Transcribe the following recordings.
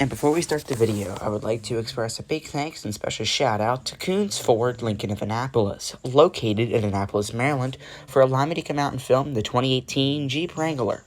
And before we start the video, I would like to express a big thanks and special shout out to Koons Ford Lincoln of Annapolis, located in Annapolis, Maryland, for allowing me to come out and film the 2018 Jeep Wrangler.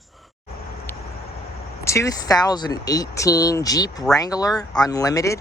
2018 Jeep Wrangler Unlimited.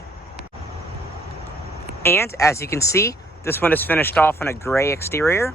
And as you can see, this one is finished off in a gray exterior.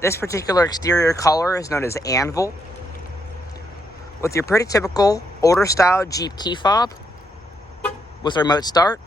This particular exterior color is known as Anvil, with your pretty typical older style Jeep key fob with remote start.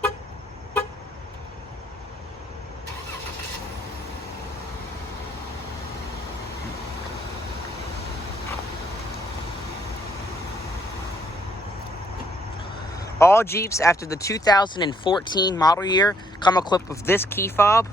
All Jeeps after the 2014 model year come equipped with this key fob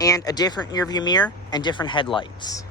and a different rear view mirror and different headlights.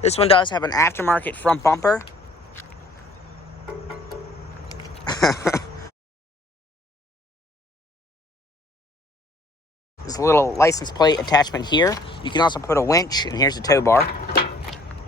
This one does have an aftermarket front bumper. There's a little license plate attachment here. You can also put a winch, and here's the tow bar.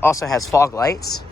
Also has fog lights.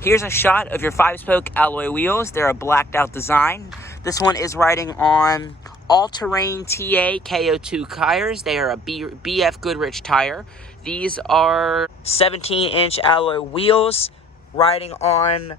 Here's a shot of your 5-spoke alloy wheels. They're a blacked out design. This one is riding on all-terrain TA KO2 tires. They are a BF Goodrich tire. These are 17-inch alloy wheels riding on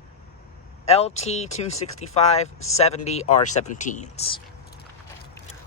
LT 265 70 R17s.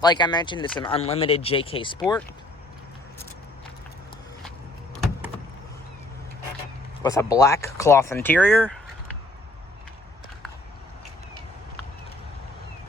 Like I mentioned, it's an unlimited JK Sport with a black cloth interior,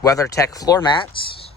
WeatherTech floor mats,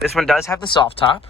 this one does have the soft top.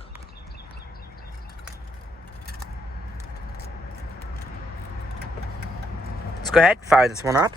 Let's go ahead, fire this one up.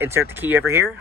Insert the key over here.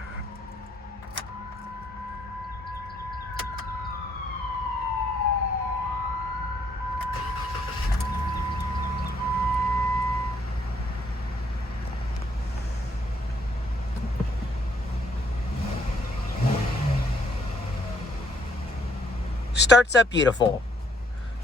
Starts up beautiful.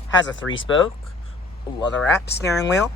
Has a 3-spoke, leather wrap steering wheel,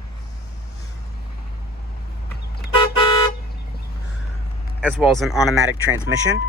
as well as an automatic transmission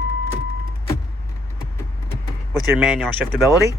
with your manual shiftability,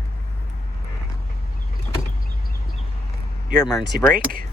your emergency brake.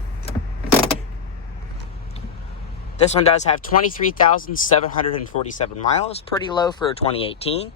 This one does have 23,747 miles, pretty low for a 2018.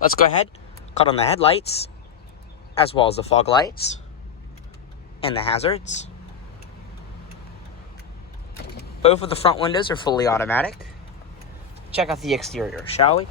Let's go ahead, cut on the headlights, as well as the fog lights and the hazards. Both of the front windows are fully automatic. Check out the exterior, shall we?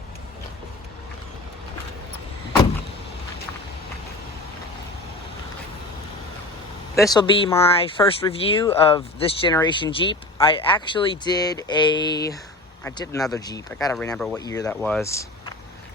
This will be my first review of this generation Jeep. I actually did another Jeep. I gotta remember what year that was.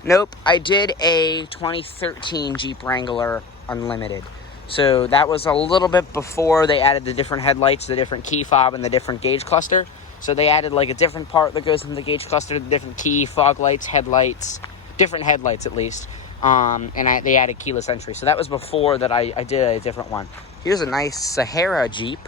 Nope, I did a 2013 Jeep Wrangler Unlimited. So that was a little bit before they added the different headlights, the different key fob, and the different gauge cluster. So they added like a different part that goes in the gauge cluster, the different key, fog lights, headlights, different headlights at least. They added keyless entry. So that was before that I did a different one. Here's a nice Sahara Jeep.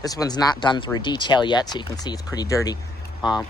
This one's not done through detail yet, so you can see it's pretty dirty.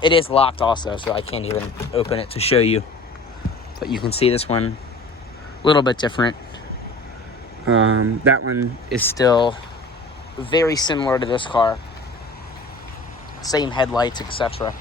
It is locked also, so I can't even open it to show you. But you can see this one a little bit different. That one is still very similar to this car. Same headlights, etc.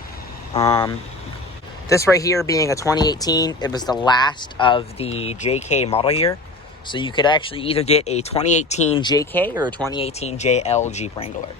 This right here being a 2018, it was the last of the JK model year. So you could actually either get a 2018 JK or a 2018 JL Jeep Wrangler.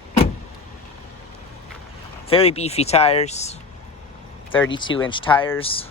Very beefy tires, 32-inch tires.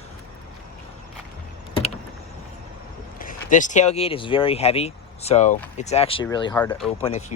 This tailgate is very heavy, so it's actually really hard to open if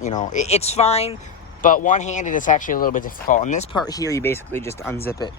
it's fine, but one-handed it's actually a little bit difficult. On this part here, you basically just unzip it,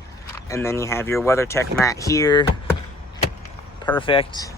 and then you have your WeatherTech mat here. Perfect.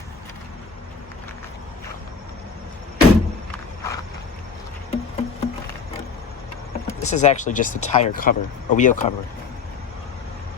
This is actually just a tire cover, a wheel cover.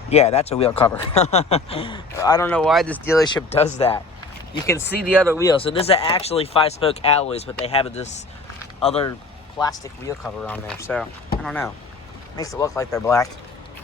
Yeah, that's a wheel cover. I don't know why this dealership does that. you can see the other wheel. So this is actually 5-spoke alloys, but they have this other plastic wheel cover on there. So, I don't know. Makes it look like they're black.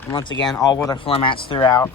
And once again, all weather floor mats throughout.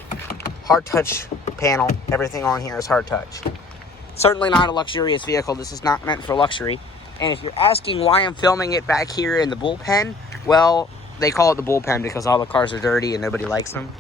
Hard touch panel. Everything on here is hard touch. Certainly not a luxurious vehicle. This is not meant for luxury. And if you're asking why I'm filming it back here in the bullpen, well, they call it the bullpen because all the cars are dirty and nobody likes them.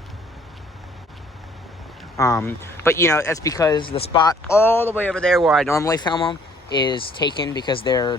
But, you know, that's because the spot all the way over there where I normally film them is taken because they're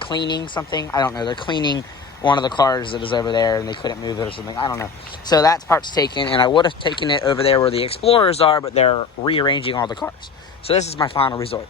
cleaning something. I don't know. They're cleaning one of the cars that is over there and they couldn't move it or something. I don't know. So that part's taken, and I would have taken it over there where the Explorers are, but they're rearranging all the cars. So this is my final resort.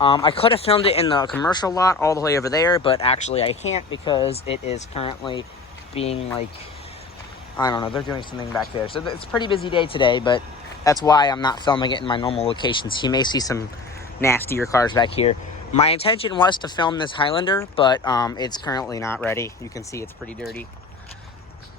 I could have filmed it in the commercial lot all the way over there, but actually I can't because it is currently being, like, I don't know, they're doing something back there. So it's a pretty busy day today, but that's why I'm not filming it in my normal locations. You may see some nastier cars back here. My intention was to film this Highlander, but it's currently not ready. You can see it's pretty dirty.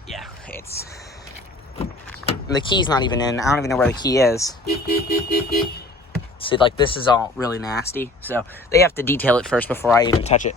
Yeah, it's... And the key's not even in. I don't even know where the key is. See, like, this is all really nasty. So they have to detail it first before I even touch it.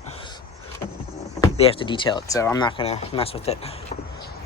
They have to detail it, so I'm not going to mess with it.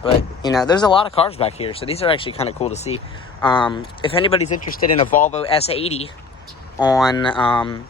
But, you know, there's a lot of cars back here, so these are actually kind of cool to see. If anybody's interested in a Volvo S80 on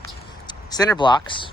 cinder blocks,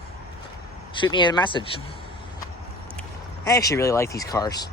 shoot me a message. I actually really like these cars.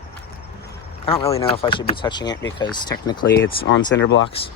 I don't really know if I should be touching it because technically it's on cinder blocks.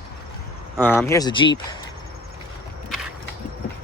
Here's a Jeep.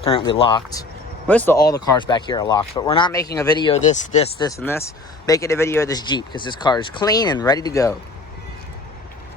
Currently locked. Most of all the cars back here are locked, but we're not making a video of this, and this. Making a video of this Jeep because this car is clean and ready to go.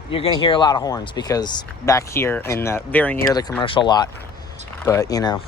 You're going to hear a lot of horns because back here in the very near the commercial lot. But, you know,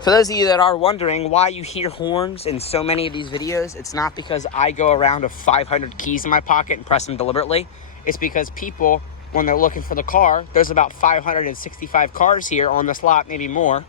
for those of you that are wondering why you hear horns in so many of these videos, it's not because I go around with 500 keys in my pocket and press them deliberately. It's because people, when they're looking for the car, there's about 565 cars here on this lot, maybe more.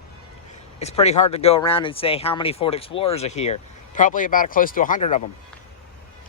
It's pretty hard to go around and say how many Ford Explorers are here. Probably about close to 100 of them.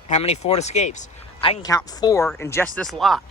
How many Ford Escapes? I can count 4 in just this lot.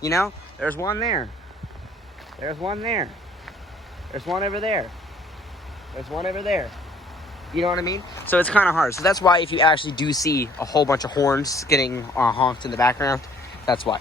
You know, there's one there. There's one there. There's one over there. There's one over there. You know what I mean? So it's kind of hard. So that's why if you actually do see a whole bunch of horns getting honked in the background, that's why.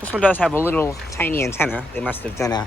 This one does have a little tiny antenna. They must have done a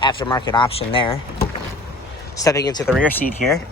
aftermarket option there. Stepping into the rear seat here.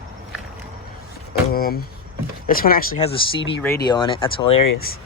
This one actually has a CD radio in it. That's hilarious.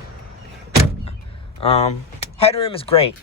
Headroom is great.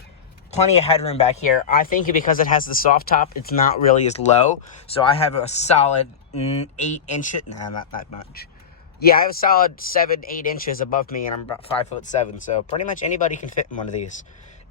Plenty of headroom back here. I think because it has the soft top, it's not really as low. So I have a solid 8 inches. Nah, not that much. Yeah, I have a solid 7-8 inches above me, and I'm about 5'7". So pretty much anybody can fit in one of these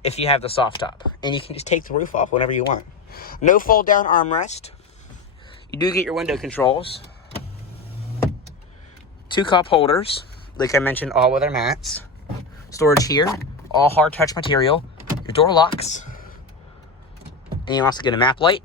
if you have the soft top. And you can just take the roof off whenever you want. No fold down armrest. You do get your window controls. 2 cup holders. Like I mentioned, all weather mats. Storage here. All hard touch material. Your door locks. And you also get a map light.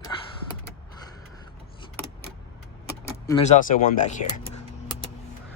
And there's also one back here.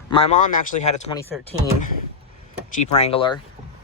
My mom actually had a 2013 Jeep Wrangler.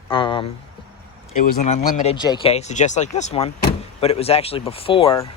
It was an unlimited JK, so just like this one, but it was actually before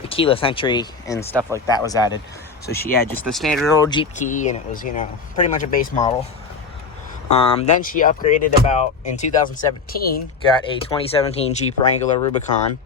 the keyless entry and stuff like that was added. So she had just the standard old Jeep key, and it was, you know, pretty much a base model. Then she upgraded about, in 2017, got a 2017 Jeep Wrangler Rubicon.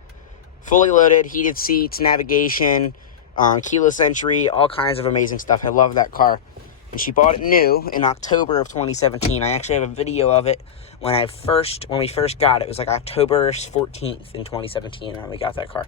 Fully loaded, heated seats, navigation, keyless entry, all kinds of amazing stuff. I love that car. And she bought it new in October of 2017. I actually have a video of it when we first got it. It was like October 14th in 2017 when we got that car.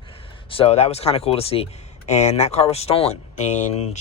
So that was kind of cool to see. And that car was stolen in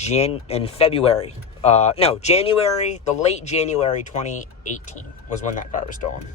February. January, the late January 2018 was when that car was stolen.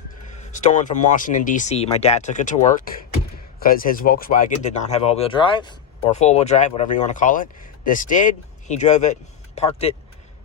Stolen from Washington, D.C. My dad took it to work because his Volkswagen did not have all-wheel drive or full-wheel drive, whatever you want to call it. This did. He drove it, parked it,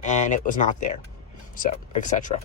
and it was not there. So, etc.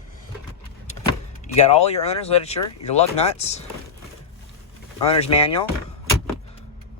You got all your owner's literature, your lug nuts, owner's manual,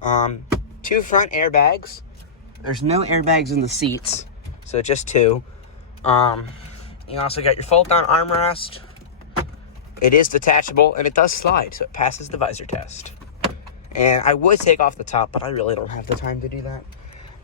2 front airbags. There's no airbags in the seats, so just 2. You also got your fold-down armrest. It is detachable, and it does slide, so it passes the visor test. And I would take off the top, but I really don't have the time to do that.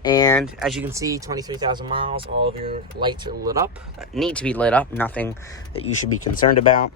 And as you can see, 23,000 miles, all of your lights are lit up, that need to be lit up, nothing that you should be concerned about.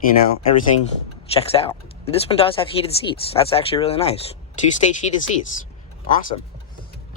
You know, everything checks out. This one does have heated seats. That's actually really nice. 2-stage heated seats. Awesome.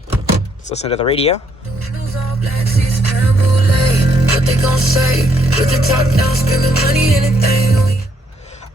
Let's listen to the radio.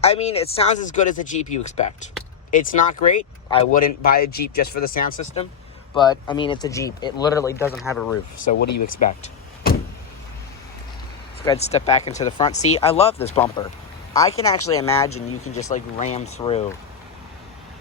I mean, it sounds as good as a Jeep you expect. It's not great. I wouldn't buy a Jeep just for the sound system. But, I mean, it's a Jeep. It literally doesn't have a roof. So what do you expect? Let's go ahead and step back into the front seat. I love this bumper. I can actually imagine you can just, like, ram through.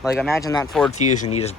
Like, imagine that Ford Fusion. You just...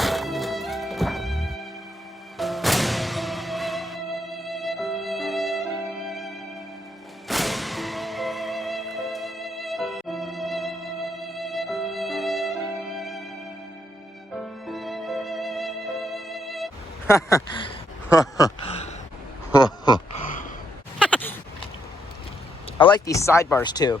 I like these sidebars too.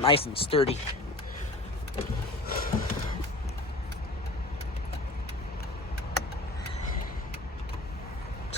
Nice and sturdy.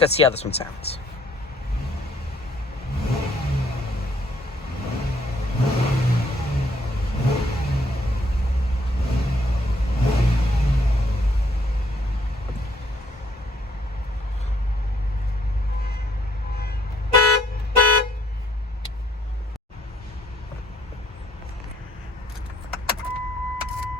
Let's see how this one sounds.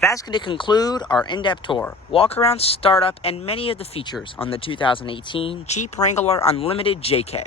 That's going to conclude our in-depth tour, walk-around, startup, and many of the features on the 2018 Jeep Wrangler Unlimited JK.